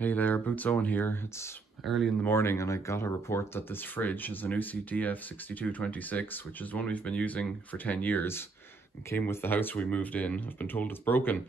Hey there, Boots Owen here. It's early in the morning and I got a report that this fridge is a Zanussi DF 6226, which is the one we've been using for 10 years and came with the house we moved in. I've been told it's broken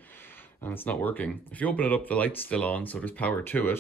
and it's not working. If you open it up, the light's still on, so there's power to it.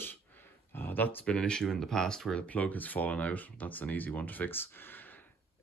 That's been an issue in the past where the plug has fallen out. That's an easy one to fix.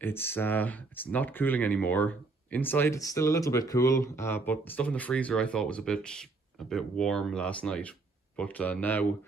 It's not cooling anymore. Inside it's still a little bit cool, but the stuff in the freezer I thought was a bit warm last night. But now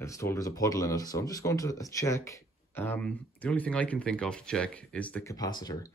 I was told there's a puddle in it, so I'm just going to check. The only thing I can think of to check is the capacitor.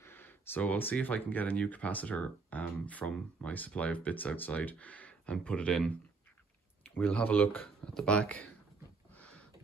So I'll see if I can get a new capacitor from my supply of bits outside and put it in. We'll have a look at the back.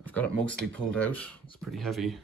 I've got it mostly pulled out. It's pretty heavy.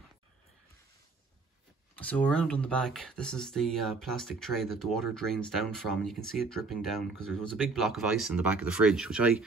So around on the back, this is the plastic tray that the water drains down from, and you can see it dripping down because there was a big block of ice in the back of the fridge, which I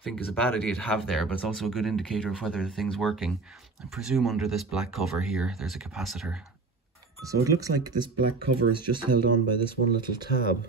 think is a bad idea to have there, but it's also a good indicator of whether the thing's working. I presume under this black cover here, there's a capacitor. So it looks like this black cover is just held on by this one little tab.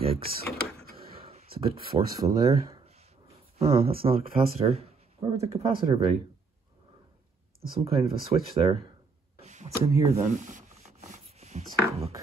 Yikes. It's a bit forceful there. Oh, that's not a capacitor. Where would the capacitor be? There's some kind of a switch there. What's in here then? Let's have a look.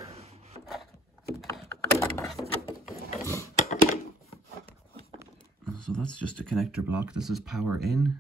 So that's just a connector block. This is power in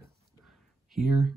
here.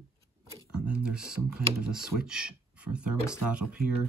And then there's some kind of a switch for thermostat up here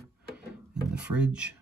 in the fridge.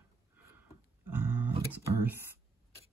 It's earth.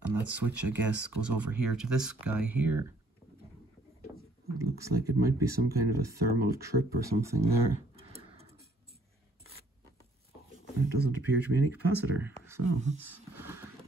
And that switch, I guess, goes over here to this guy here. It looks like it might be some kind of a thermal trip or something there. It doesn't appear to be any capacitor, so that's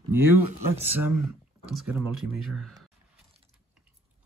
new. Let's get a multimeter.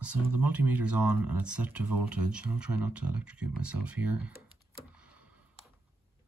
So the multimeter's on and it's set to voltage. I'll try not to electrocute myself here.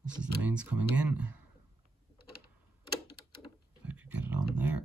This is the mains coming in. If I could get it on there.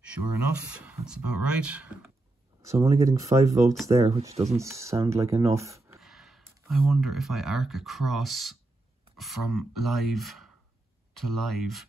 Sure enough, that's about right. So I'm only getting 5 volts there, which doesn't sound like enough. I wonder if I arc across from live to live,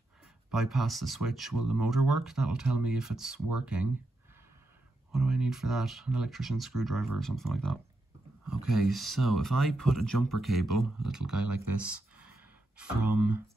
bypass the switch, will the motor work? That'll tell me if it's working. What do I need for that? An electrician's screwdriver or something like that. Okay, so if I put a jumper cable, a little guy like this, from,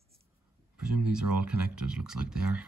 I presume these are all connected, looks like they are,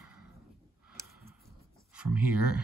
from here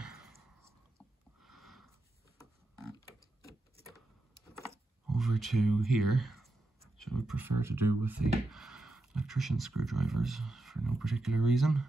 over to here, which I would prefer to do with the electrician screwdrivers for no particular reason.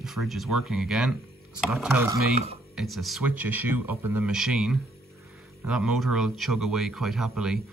The fridge is working again, so that tells me it's a switch issue up in the machine. Now that motor will chug away quite happily.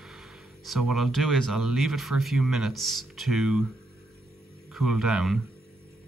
So what I'll do is I'll leave it for a few minutes to cool down,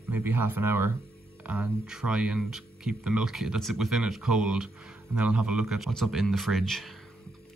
maybe half an hour, and try and keep the milk that's within it cold, and then I'll have a look at what's up in the fridge.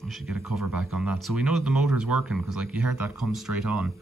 I should get a cover back on that. So we know that the motor's working because, like, you heard that come straight on,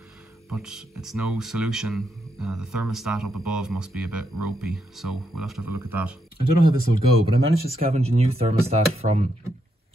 but it's no solution. The thermostat up above must be a bit ropey, so we'll have to have a look at that. I don't know how this will go, but I managed to scavenge a new thermostat from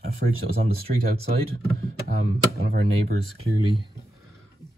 a fridge that was on the street outside. One of our neighbours clearly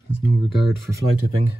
has no regard for fly tipping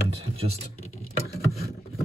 and had just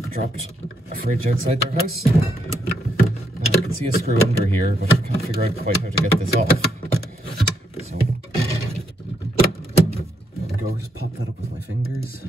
dropped a fridge outside their house. I can see a screw under here, but I can't figure out quite how to get this off. So there we go, just pop that up with my fingers.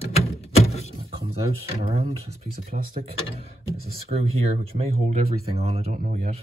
That comes out and around, this piece of plastic. There's a screw here which may hold everything on, I don't know yet.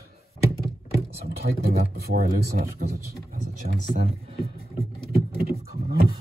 So I'm tightening that before I loosen it because it has a chance then of coming off.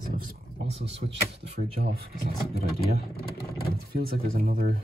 So I've also switched the fridge off because that's a good idea. And it feels like there's another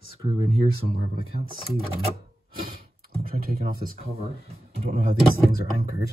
screw in here somewhere, but I can't see one. I'll try taking off this cover. I don't know how these things are anchored.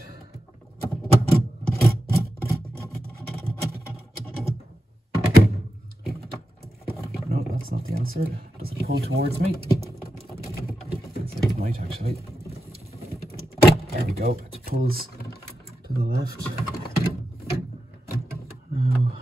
No, that's not the answer. Does it pull towards me? Feels like it might actually. There we go. It pulls to the left. Now,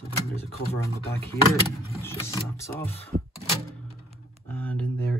so then there's a cover on the back here, which just snaps off.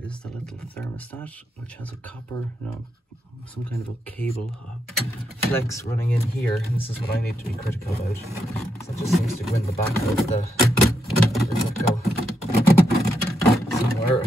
is the little thermostat, which has a copper, no, some kind of a cable flex running in here, and this is what I need to be critical about. So it just seems to go in the back of the, where does that go? Somewhere.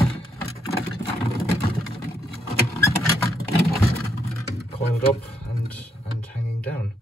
Coiled up and hanging down.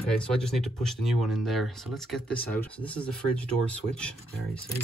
Okay, so I just need to push the new one in there. So let's get this out. So this is the fridge door switch. There you see.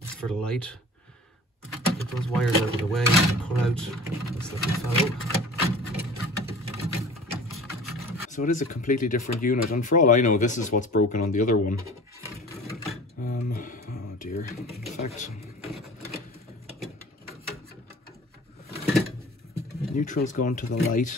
It's for the light. Get those wires out of the way and pull out this little fellow. So it is a completely different unit, and for all I know, this is what's broken on the other one. Oh dear. In fact, neutral's going to the light.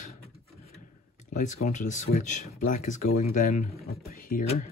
Light's going to the switch. Black is going then up here.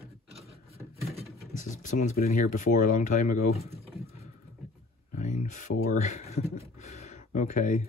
This is, someone's been in here before a long time ago. 9-4. Okay.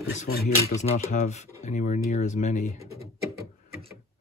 This one here does not have anywhere near as many,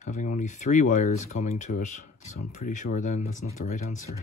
having only 3 wires coming to it. So I'm pretty sure then that's not the right answer.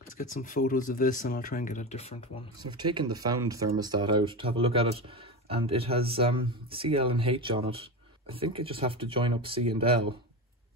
Let's get some photos of this and I'll try and get a different one. So I've taken the found thermostat out to have a look at it, and it has C, L and H on it. I think I just have to join up C and L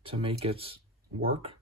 to make it work.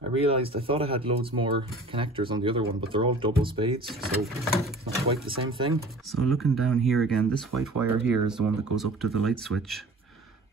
I realised I thought I had loads more connectors on the other one, but they're all double spades, so it's not quite the same thing. So looking down here again, this white wire here is the one that goes up to the light switch.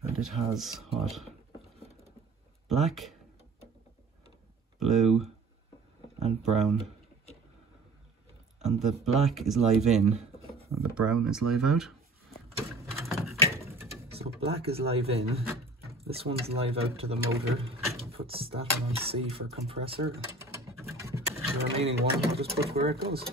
And it has, what? Black, blue and brown. And the black is live in and the brown is live out. So black is live in, this one's live out to the motor. I'll put that one on C for compressor. The remaining one I'll just put where it goes,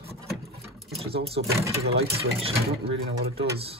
which is also back to the light switch. I don't really know what it does.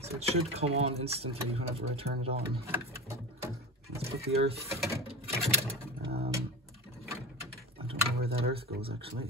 So it should come on instantly whenever I turn it on. Let's put the earth. I don't know where that earth goes actually.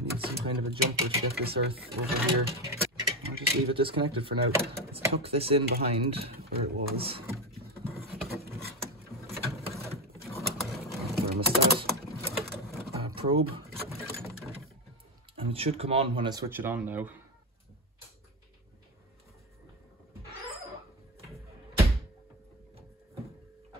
Need some kind of a jumper to get this earth over here. I'll just leave it disconnected for now. Let's tuck this in behind where it was. Thermostat probe, and it should come on when I switch it on now.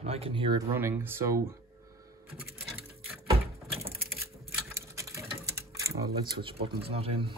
And I can hear it running, so well, light switch button's not in,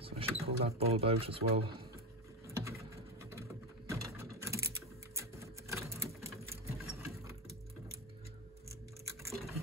so I should pull that bulb out as well.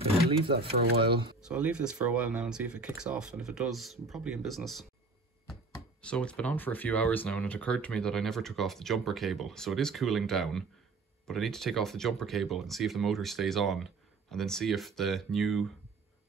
Okay, I'll leave that for a while. So I'll leave this for a while now and see if it kicks off, and if it does, I'm probably in business. So it's been on for a few hours now, and it occurred to me that I never took off the jumper cable, so it is cooling down, but I need to take off the jumper cable and see if the motor stays on, and then see if the new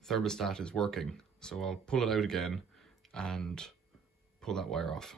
thermostat is working. So I'll pull it out again and pull that wire off.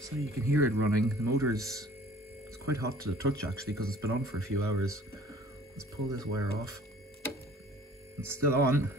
So you can hear it running. The motor's, it's quite hot to the touch actually because it's been on for a few hours. Let's pull this wire off. It's still on.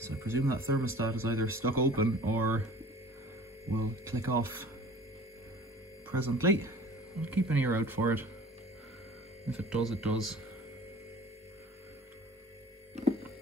So I presume that thermostat is either stuck open or will click off presently. I'll keep an ear out for it. If it does, it does.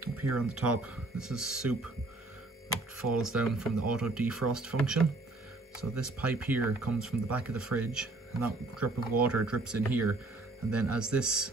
Up here on the top, this is soup that falls down from the auto defrost function. So this pipe here comes from the back of the fridge, and that drip of water drips in here, and then as this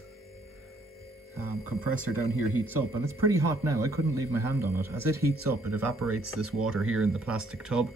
compressor down here heats up, and it's pretty hot now, I couldn't leave my hand on it. As it heats up, it evaporates this water here in the plastic tub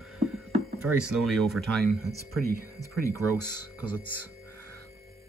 very slowly over time. It's pretty gross because it's,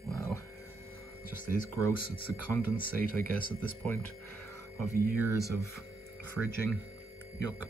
wow, it just is gross. It's a condensate, I guess, at this point of years of fridging. Yuck.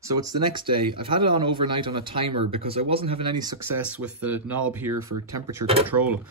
So it's the next day. I've had it on overnight on a timer because I wasn't having any success with the knob here for temperature control.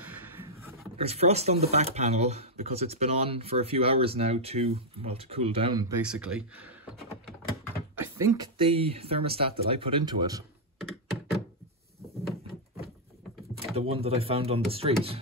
There's frost on the back panel because it's been on for a few hours now to, well, to cool down basically. I think the thermostat that I put into it, the one that I found on the street,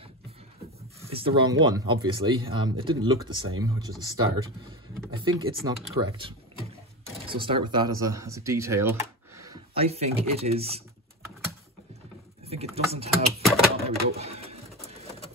is the wrong one, obviously. It didn't look the same, which is a start. I think it's not correct. So start with that as a detail. I think it is, I think it doesn't have, oh, there we go.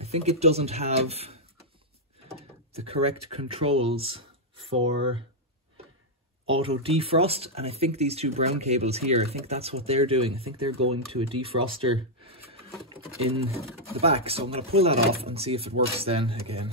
I think it doesn't have the correct controls for auto defrost, and I think these two brown cables here, I think that's what they're doing. I think they're going to a defroster in the back. So I'm going to pull that off and see if it works then again.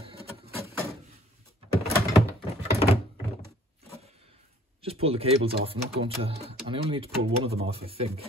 Just pull the cables off. I'm not going to, and I only need to pull one of them off, I think.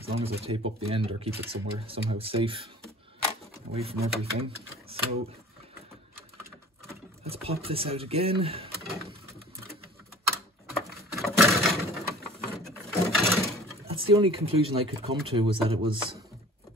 As long as I tape up the end or keep it somehow safe away from everything. So let's pop this out again. That's the only conclusion I could come to, was that it was,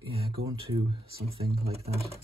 yeah, going to something like that.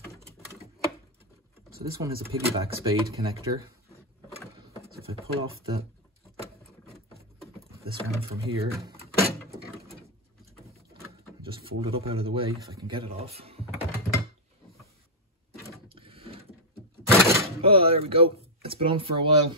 So this one has a piggyback spade connector. So if I pull off this one from here, just fold it up out of the way if I can get it off. Oh, there we go. It's been on for a while.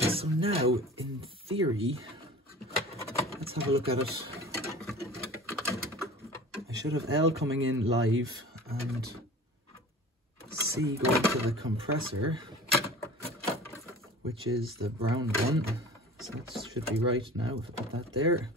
So now, in theory, let's have a look at it. I should have L coming in live and C going to the compressor, which is the brown one. So that should be right now if I put that there.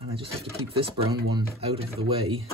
And I just have to keep this brown one out of the way.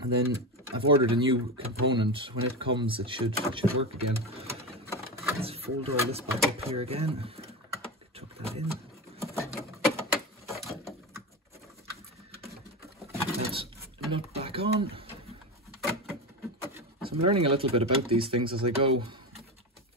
And then I've ordered a new component. When it comes, it should work again. Let's fold all this back up here again. Tuck that in. That nut back on. So I'm learning a little bit about these things as I go,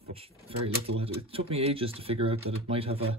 but very little. It took me ages to figure out that it might have a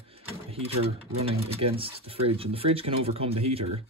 heater running against the fridge, and the fridge can overcome the heater,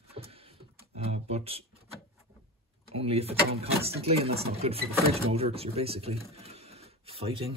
but only if it's on constantly, and that's not good for the fridge motor, because you're basically fighting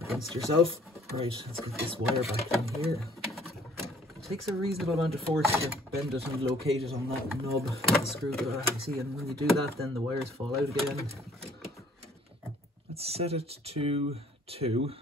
against yourself. Right, let's get this wire back in here. It takes a reasonable amount of force to bend it and locate it on that knob of the screwdriver. You see, and when you do that, then the wires fall out again. Let's set it to 2.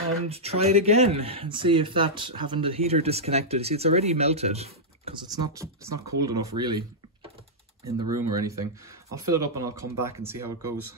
And try it again and see if that, having the heater disconnected, you see it's already melted, because it's not cold enough really in the room or anything. I'll fill it up and I'll come back and see how it goes.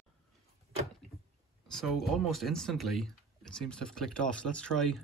So almost instantly it seems to have clicked off. So let's try.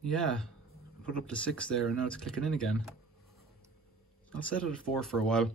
Yeah, put it up to 6 there and now it's clicking in again. I'll set it at 4 for a while.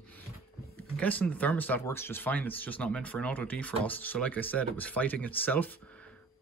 I'm guessing the thermostat works just fine. It's just not meant for an auto defrost. So like I said, it was fighting itself.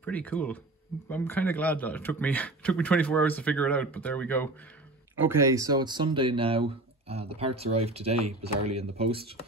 Pretty cool. I'm kind of glad that it took me 24 hours to figure it out, but there we go. Okay, so it's Sunday now. The parts arrived today, bizarrely, in the post.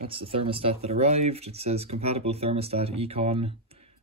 That's the thermostat that arrived. It says compatible thermostat Econ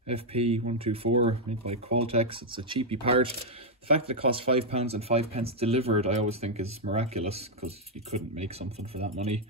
FP124, made by Qualtex. It's a cheapy part. The fact that it costs £5 and 5 pence delivered, I always think is miraculous, because you couldn't make something for that money.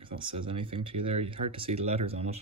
If that says anything to you there, it's hard to see the letters on it.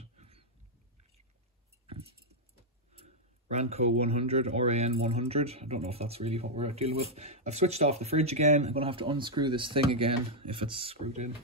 Ranco 100, RAN 100. I don't know if that's really what we're dealing with. I've switched off the fridge again. I'm going to have to unscrew this thing again if it's screwed in.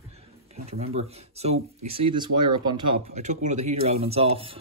Can't remember. So you see this wire up on top. I took one of the heater elements off.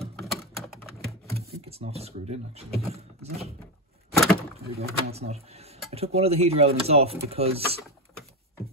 I think it's not screwed in actually. Is it? There we go. No, it's not. I took one of the heater elements off because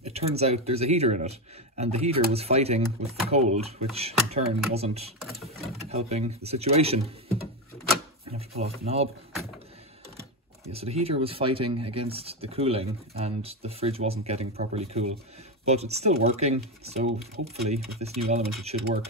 it turns out there's a heater in it. And the heater was fighting with the cold, which in turn wasn't helping the situation. I have to pull off the knob. Yeah, so the heater was fighting against the cooling and the fridge wasn't getting properly cool. But it's still working, so hopefully with this new element it should work.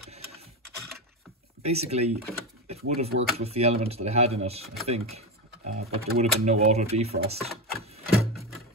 Basically, it would have worked with the element that I had in it, I think, but there would have been no auto defrost.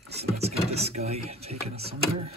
So let's get this guy taken asunder.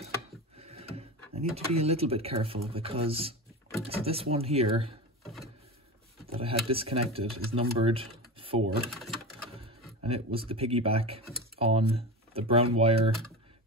I need to be a little bit careful because so this one here that I had disconnected is numbered 4, and it was the piggyback on the brown wire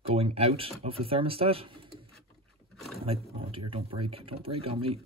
going out of the thermostat. Oh dear, don't break on me.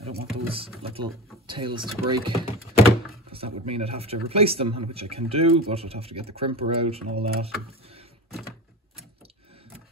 I don't want those little tails to break, because that would mean I'd have to replace them, and which I can do, but I'd have to get the crimper out and all that.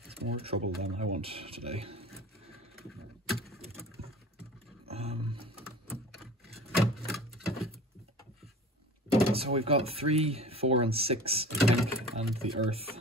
It's more trouble than I want today. So we've got 3, 4 and 6, I think, and the earth.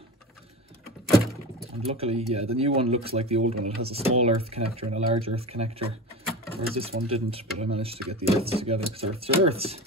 And luckily, yeah, the new one looks like the old one. It has a small earth connector and a large earth connector, whereas this one didn't, but I managed to get the earths together because earths are earths.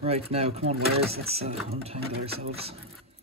Right, now, come on wires, let's untangle ourselves.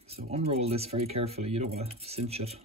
So unroll this very carefully, you don't want to cinch it.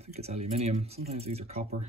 I think it's aluminium, sometimes these are copper.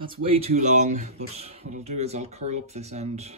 That's way too long, but what I'll do is I'll curl up this end.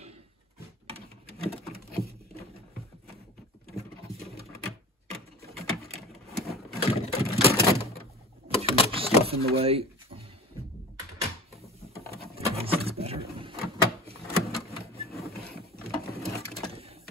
Too much stuff in the way. This is better.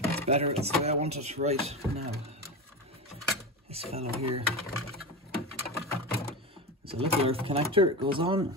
It's better, that's the way I want it. Right, now, this fellow here. There's a little earth connector, it goes on.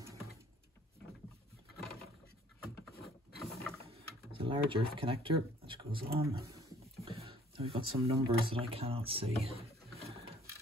Large earth connector which goes on. Then we've got some numbers that I cannot see.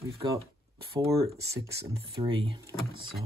We've got 4, 6 and 3. So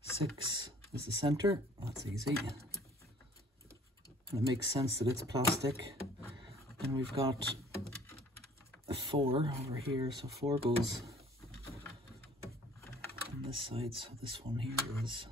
6 is the center, that's easy. And it makes sense that it's plastic. Then we've got a 4 over here, so 4 goes on this side, so this one here is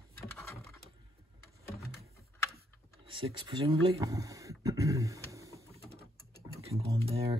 6 presumably. Can go on there.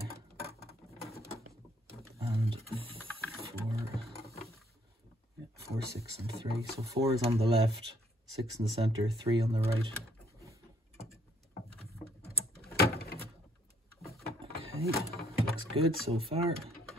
And 4, yeah, 4, 6 and 3. So 4 is on the left, 6 in the center, 3 on the right. Okay, looks good so far.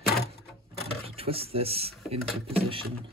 I have to twist this into position.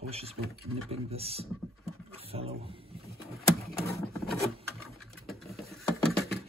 Cautious about nipping this fellow.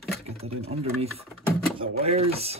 Let's get that in underneath the wires.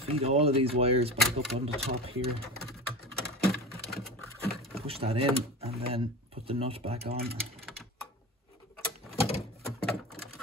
Feed all of these wires back up on the top here. Push that in and then put the nut back on.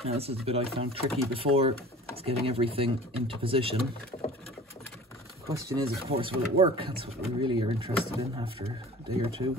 Now this is the bit I found tricky before, it's getting everything into position. The question is, of course, will it work? That's what we really are interested in after a day or two.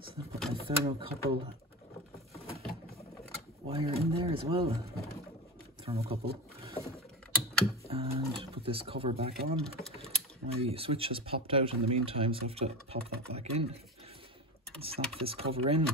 So I'll put my thermocouple wire in there as well. Thermocouple. And put this cover back on. My switch has popped out in the meantime, so I have to pop that back in. And snap this cover in.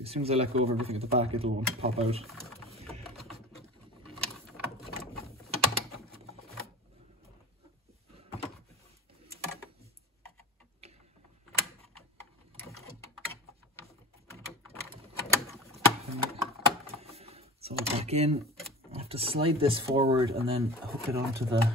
As soon as I let go of everything at the back, it'll pop out. It's all back in. I have to slide this forward and then hook it onto the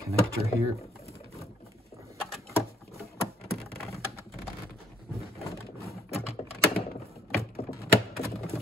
connector here.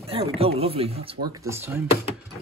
There we go, lovely, that's worked this time.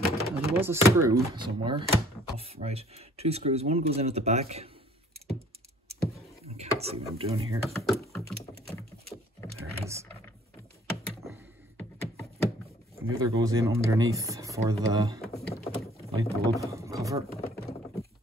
Now there was a screw somewhere off, right, 2 screws, one goes in at the back. I can't see what I'm doing here. There it is. And the other goes in underneath for the light bulb cover.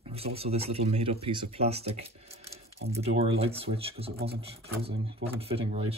There's also this little made up piece of plastic on the door light switch because it wasn't closing, it wasn't fitting right.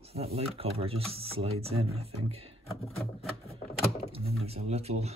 So that light cover just slides in, I think. And then there's a little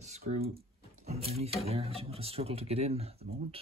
screw underneath there, which I'm going to struggle to get in at the moment.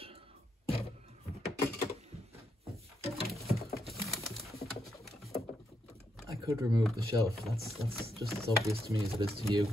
I could remove the shelf, that's just as obvious to me as it is to you.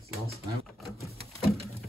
It's lost now.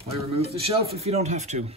Why remove the shelf if you don't have to?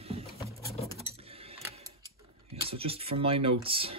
Yeah, so just from my notes,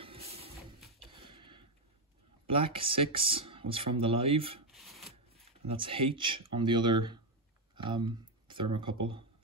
black 6 was from the live, and that's H on the other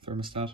thermostat.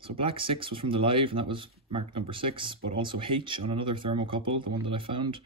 So black 6 was from the live, and that was marked number 6, but also H on another thermocouple, the one that I found.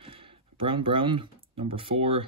Brown, number 4,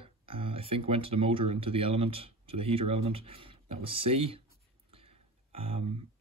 I think went to the motor and to the element, to the heater element. That was C.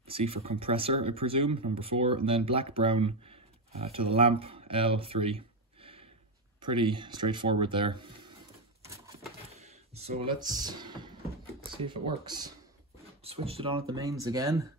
C for compressor, I presume, number 4, and then black brown to the lamp, L3. Pretty straightforward there. So let's see if it works. Switched it on at the mains again.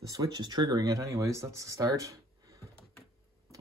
The switch is triggering it anyways, that's the start.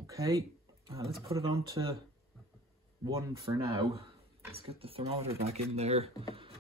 Okay, let's put it on to 1 for now. Let's get the thermometer back in there.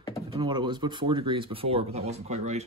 I don't know what it was, about 4 degrees before, but that wasn't quite right.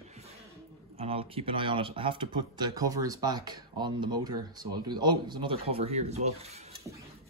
And I'll keep an eye on it. I have to put the covers back on the motor, so I'll do... Oh, there's another cover here as well.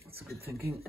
That's good thinking.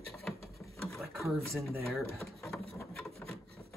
That curves in there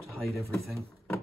to hide everything. It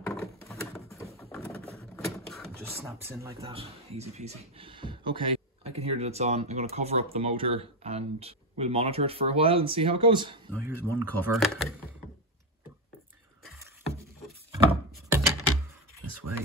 just snaps in like that, easy peasy. Okay, I can hear that it's on. I'm going to cover up the motor and we'll monitor it for a while and see how it goes. Now here's one cover. This way.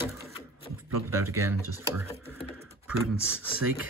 I've plugged it out again just for prudence sake.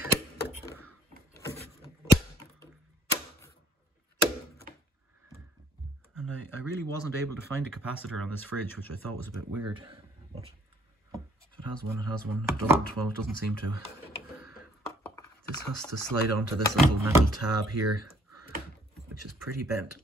And I really wasn't able to find a capacitor on this fridge, which I thought was a bit weird. But if it has one, it has one. If it doesn't, well, it doesn't seem to. This has to slide onto this little metal tab here, which is pretty bent.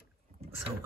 So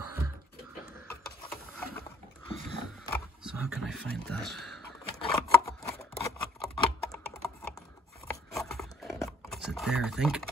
how can I find that? Is it there, I think?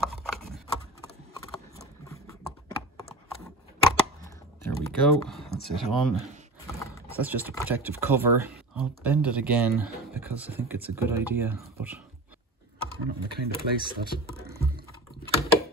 There we go, that's it on. So that's just a protective cover. I'll bend it again because I think it's a good idea, but we're not in the kind of place that...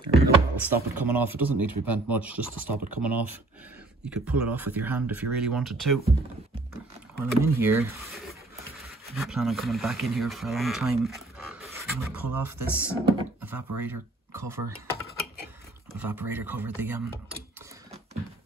There we go, I'll stop it coming off. It doesn't need to be bent much, just to stop it coming off. You could pull it off with your hand if you really wanted to. While I'm in here, I don't plan on coming back in here for a long time. I'm going to pull off this evaporator cover.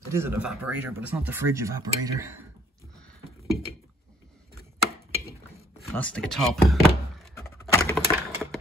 It is an evaporator, but it's not the fridge evaporator. Plastic top.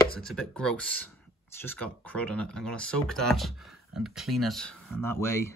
So it's a bit gross. It's just got crud in it. I'm going to soak that and clean it, and that way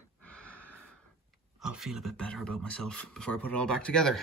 I'll feel a bit better about myself before I put it all back together.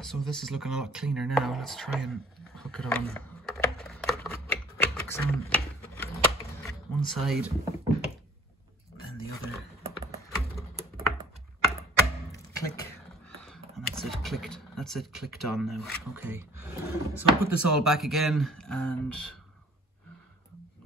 So this is looking a lot cleaner now. Let's try and hook it on. Hooks on one side, then the other. Click, and that's it, clicked. That's it, clicked on now. Okay, so I'll put this all back again and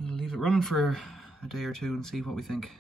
we'll leave it running for a day or two and see what we think.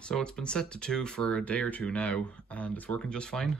So it's been set to 2 for a day or two now and it's working just fine.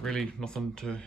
Really nothing to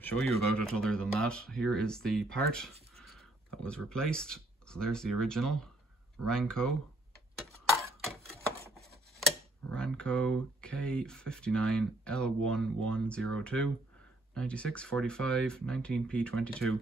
show you about it other than that. Here is the part that was replaced. So there's the original Ranco K59 L1 102 9645 19P22,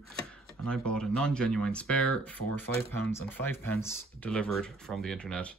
and I bought a non-genuine spare for £5.05 delivered from the internet.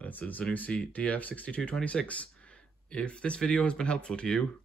That's a Zanussi DF 6226. If this video has been helpful to you,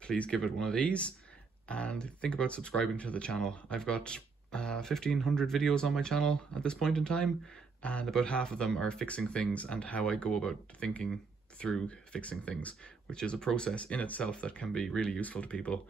please give it one of these and think about subscribing to the channel. I've got 1500 videos on my channel at this point in time, and about half of them are fixing things and how I go about thinking through fixing things, which is a process in itself that can be really useful to people.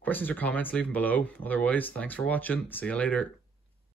Questions or comments, leave them below. Otherwise, thanks for watching. See you later.